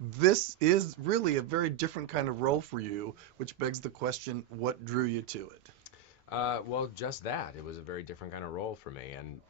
This is really a very different kind of role for you, which begs the question, what drew you to it? Well, just that. It was a very different kind of role for me, and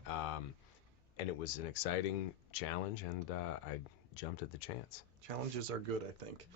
it was an exciting challenge, and I jumped at the chance. Challenges are good, I think.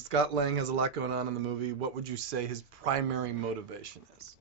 Scott Lang has a lot going on in the movie. What would you say his primary motivation is?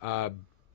Uh,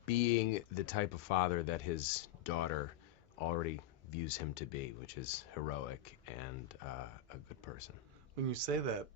Being the type of father that his daughter already views him to be, which is heroic and a good person. When you say that,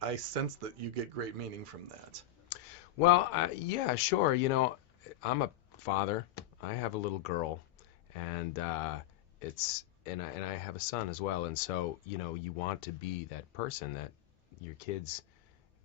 I sense that you get great meaning from that. Well, yeah, sure. I'm a father. I have a little girl, and I have a son as well. And so, you want to be that person that your kids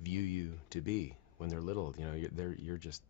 view you to be when they're little. You're just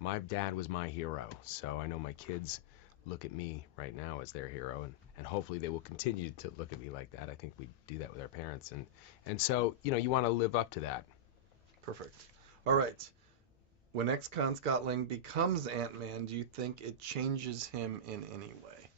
my dad was my hero. So I know my kids look at me right now as their hero, and hopefully they will continue to look at me like that. I think we do that with our parents, and so you want to live up to that. Perfect. All right. When ex-con Scott Lang becomes Ant-Man, do you think it changes him in any way?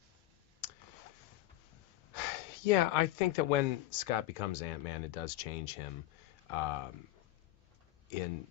Yeah, I think that when Scott becomes Ant-Man, it does change him. Um, in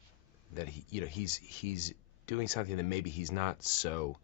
that he's doing something that maybe he's not so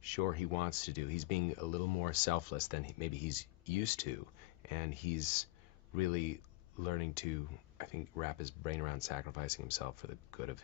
sure he wants to do. He's being a little more selfless than maybe he's used to, and he's really learning to, I think, wrap his brain around sacrificing himself for the good of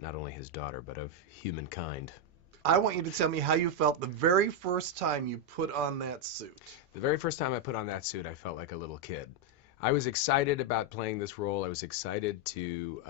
not only his daughter but of humankind. I want you to tell me how you felt the very first time you put on that suit. The very first time I put on that suit, I felt like a little kid. I was excited about playing this role. I was excited to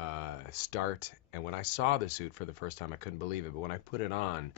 start. And when I saw the suit for the first time, I couldn't believe it. But when I put it on,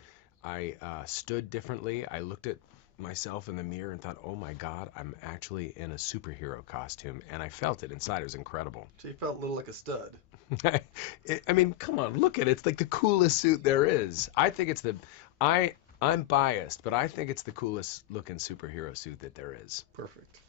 I stood differently. I looked at myself in the mirror and thought, oh my God, I'm actually in a superhero costume. And I felt it inside. It was incredible. So you felt a little like a stud. I mean, come on, look at it. It's like the coolest suit there is. I think it's I'm biased, but I think it's the coolest looking superhero suit that there is. Perfect.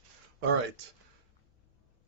All right.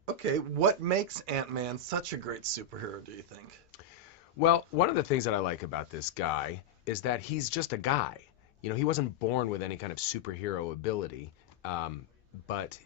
Okay, what makes Ant-Man such a great superhero, do you think? Well, one of the things that I like about this guy is that he's just a guy. He wasn't born with any kind of superhero ability, but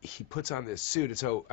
he puts on this suit, and so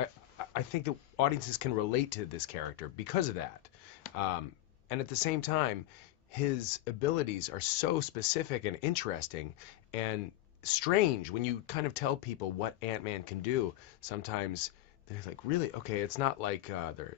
I think that audiences can relate to this character because of that. And at the same time, his abilities are so specific and interesting and strange when you kind of tell people what Ant-Man can do. Sometimes they're like, really? Okay, it's not like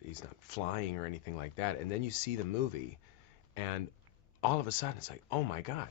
he's not flying or anything like that. And then you see the movie, and all of a sudden it's like, oh my God,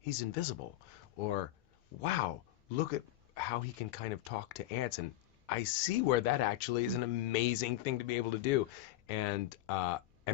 he's invisible. Or, wow, look at how he can kind of talk to ants. And I see where that actually is an amazing thing to be able to do. And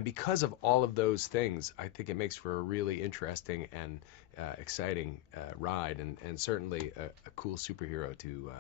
because of all of those things, I think it makes for a really interesting and exciting ride, and certainly a cool superhero to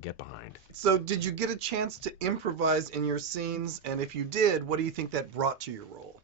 get behind. So did you get a chance to improvise in your scenes? And if you did, what do you think that brought to your role?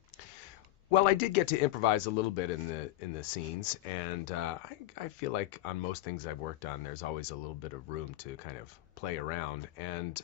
Well, I did get to improvise a little bit in the scenes, and I feel like on most things I've worked on, there's always a little bit of room to kind of play around, and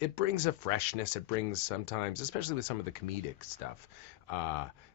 it brings a freshness. It brings sometimes, especially with some of the comedic stuff,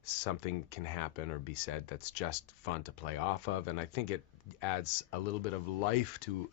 something can happen or be said that's just fun to play off of, and I think it adds a little bit of life to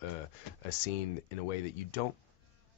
a scene in a way that you don't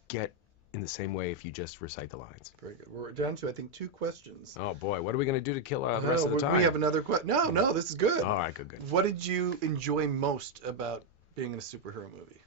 get in the same way if you just recite the lines. Very good. We're down to, I think, 2 questions. Oh boy, what are we going to do to kill the No, rest of the time? we have another question. No, this is good. All right, good. What did you enjoy most about being in a superhero movie?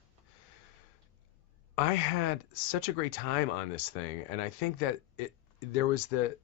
I had such a great time on this thing, and I think that there was the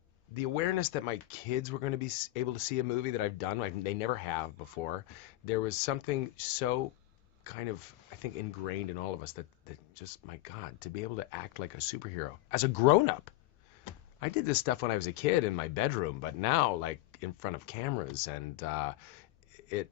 awareness that my kids were going to be able to see a movie that I've done. They never have before. There was something so kind of, I think, ingrained in all of us that just, my God, to be able to act like a superhero as a grown-up. I did this stuff when I was a kid in my bedroom, but now, like, in front of cameras, and it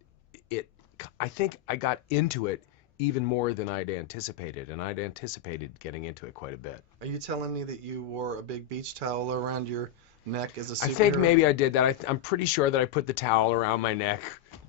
I think I got into it even more than I'd anticipated, and I'd anticipated getting into it quite a bit. Are you telling me that you wore a big beach towel around your neck as a superhero? I think maybe I did that. I'm pretty sure that I put the towel around my neck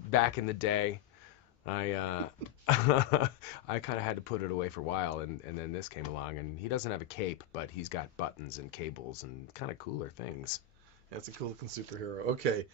back in the day. I I kind of had to put it away for a while, and then this came along, and he doesn't have a cape, but he's got buttons and cables and kind of cooler things. That's a cool looking superhero. Okay.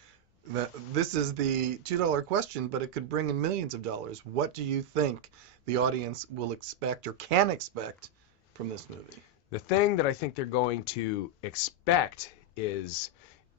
This is the $2 question, but it could bring in millions of dollars. What do you think the audience will expect or can expect from this movie? The thing that I think they're going to expect is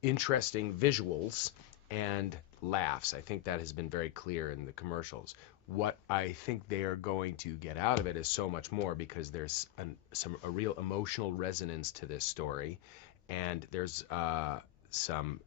interesting visuals and laughs. I think that has been very clear in the commercials. What I think they are going to get out of it is so much more, because there's a real emotional resonance to this story, and there's some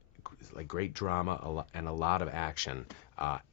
like great drama and a lot of action,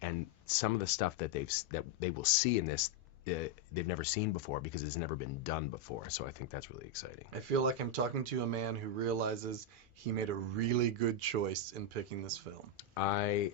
and some of the stuff that they will see in this, they've never seen before, because it's never been done before. So I think that's really exciting. I feel like I'm talking to a man who realizes he made a really good choice in picking this film. I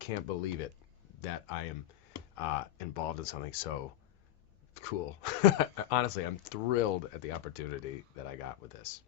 can't believe it that I am involved in something so cool. Honestly, I'm thrilled at the opportunity that I got with this.